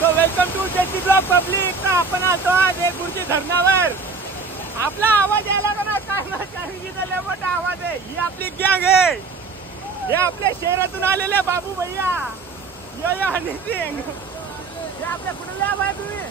तो welcome to JC block public. का आपण आलो आज एक गुरुजी धरणावर. आपला आवाज यायला का ना काय लय मोठा आवाज आहे. ही आपली गँग आहे. हे आपल्या शहरातून आलेले बाबू भैया यो हनी सिंग. हे आपल्या कुठले बाय तुम्ही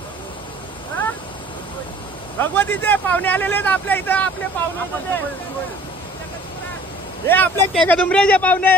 भगवतीचे पाहुणे आलेले आहेत आपल्या इथं. आपले पाहुणे हे आपले केकदुमरेचे पाहुणे.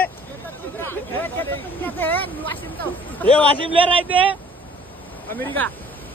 हे वाशिमले राहते अमेरिका.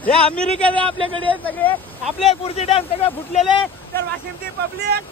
हे अमेरिकेचे आपल्याकडे सगळे आपले गुरुजी डॅम सगळे फुटलेले. तर वाशिमची पब्लिक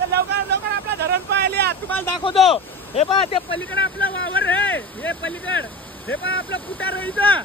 तर लवकर लवकर आपला धरण पाहिले तुम्हाला दाखवतो. हे पहा ते पलीकडे आपलं वावर आहे. हे पलीकड हे पहा आपलं कुटार इथं.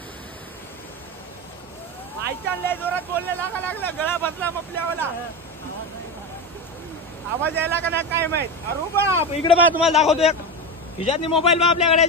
आयच्या लय जोरात बोलणे लागला गळा बसला मपल्यावाला. आवाज यायला का नाही काय माहित. अरे बाप इकडे बघा तुम्हाला दाखवतो. हिच्यातनी मोबाईल बा आपल्याकडे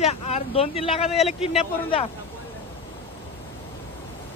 2-3 लाखाचा याला किडनॅप करून द्या.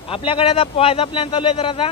आपल्याकडे आता पोहायचा प्लॅन चालू आहे. तर आता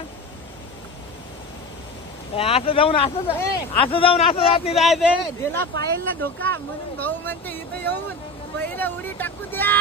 असं जाऊन असं जात नाही जायचं. जिला पाहिला धोका म्हणून भाऊ म्हणते इथं येऊन पहिलं उडी टाकू द्या.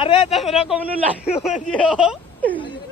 अरे तसं नको म्हणून लाईव्ह म्हणजे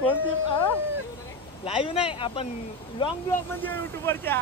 कोणती लाईव्ह नाही आपण लॉंग ब्लॉग म्हणजे युट्यूबवरच्या.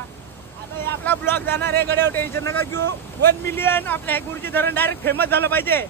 आता हे आपला ब्लॉग जाणार आहे गड्या. टेन्शन नका घेऊ. 1 मिलियन आपल्या हे गुरुजी धरण डायरेक्ट फेमस झालं पाहिजे.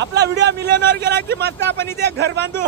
आपला व्हिडिओ मिलियनवर गेला की मस्त आपण इथे घर बांधू.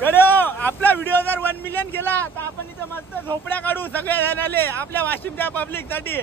गड्या आपला व्हिडिओ जर 1 मिलियन गेला तर आपण इथे मस्त झोपड्या काढू सगळे जणाले. आपल्या वाशिमच्या पब्लिक साठी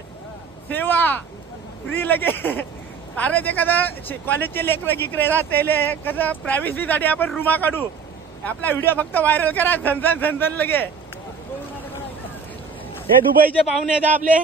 सेवा फ्री लगे. अरे ते कसं कॉलेजचे लेकरं गिकरे येतात त्याले कसं प्रायव्हसी साठी आपण रूमा काढू. आपला व्हिडिओ फक्त व्हायरल करा. झनझन लगे. हे दुबईचे पाहुणे आहेत आपले.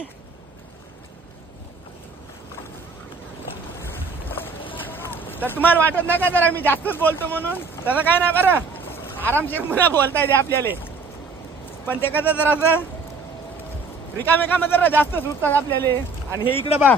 तर तुम्हाला वाटत नाही का जरा मी जास्तच बोलतो म्हणून. तसं काय नाही बरं. आरामशीर मला बोलता येते आपल्याला. पण ते कसं जरा असं रिकामे काम जरा जास्त सुचतात आपल्याला. आणि हे इकडं बा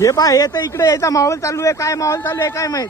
हे पा हे तर इकडे यायचा माहोल चालू आहे. काय माहोल चालू आहे काय माहित.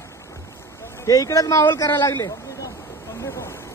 हे इकडेच माहोल करायला लागले.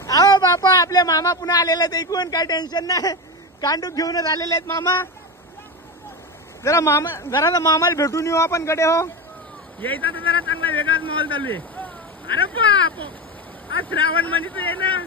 अहो बापा आपले मामा पुन्हा आलेले आहेत ऐकून. काय टेन्शन नाही. कांडूक घेऊनच आलेले आहेत मामा. जरा मामाला भेटून येऊ आपण कडे. हो यायचा तर जरा चांगला वेगळाच माहोल चालू आहे. अरे बाप आज श्रावण म्हणजे आहे ना.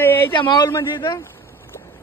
यायच्या माहोल म्हणजे इथं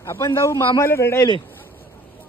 आपण जाऊ मामाला भेटायले.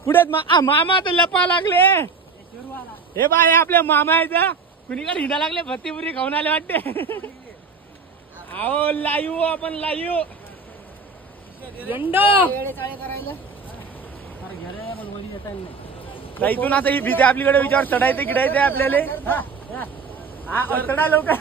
पुढे मामा तर लपा लागले. हे बाय आपले मामा आहेत. कुणीकडे हिंडा लागले. भत्तीपुरी खाऊन आले वाटते. अहो लाईव्ह आपण लाईव्ह इथून आता ही भीती आपल्याकडे विचार चढायचं गिडायचंय आपल्याला. चढा लवकर.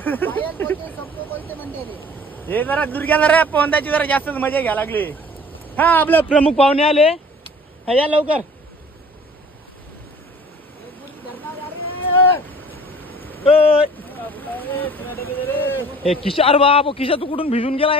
हे जरा दुर्ग्या जरा पोहंदाची जरा जास्तच मजा घ्यायला लागली. हा आपले प्रमुख पाहुणे आले. हा या लवकर. हे किशार बाप किशा तू कुठून भिजून गेला.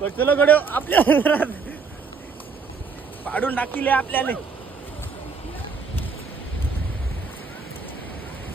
हे चलो गड्या आपल्या पाडून टाकीले आपल्याला.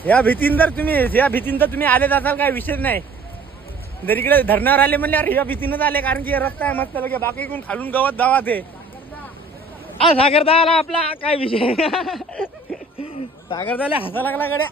या भीतीन जर तुम्ही आले असाल काय विषय नाही. जर इकडे धरणावर आले म्हणल्यावर या भीतीनच आले. कारण की रस्ता आहे मस्त लगे. बाकी कोण खालून गवत धावात आहे. सागरदा आला आपला. काय विषय सागरदाला हसा लागला गड्या.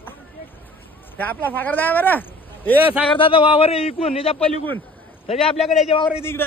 हे आपला सागरदा आहे बरं. हे सागरदाचा वावर आहे इकून याच्या पलीकून. सगळे आपल्याकडे याचे वावर आहे इकडं.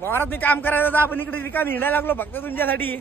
वावरात काम करायचं तर आपण इकडे रिकामी हिंडायला लागलो फक्त तुमच्यासाठी.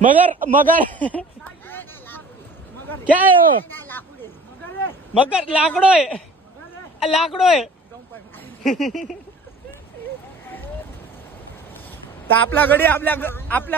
मगर काय हो. मगर लाकडोय. तर आपल्या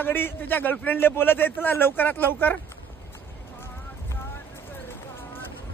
गडी त्याच्या गर्लफ्रेंडले बोलत आहे. तुला लवकरात लवकर.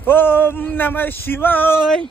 ओम नमः शिवाय.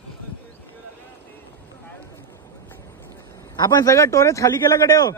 आपण सगळं टोरेज खाली केलं कडे. हो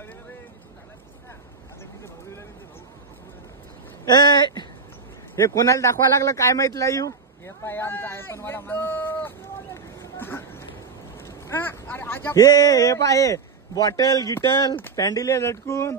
हे कोणाला दाखवा लागलं काय माहित लाईव्ह. हे पाय बॉटल गिटल पॅन्डिले लटकून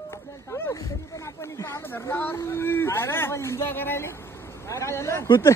कुत्र.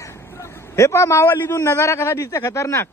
हे पा मावल इथून नजारा कसा दिसते खतरनाक.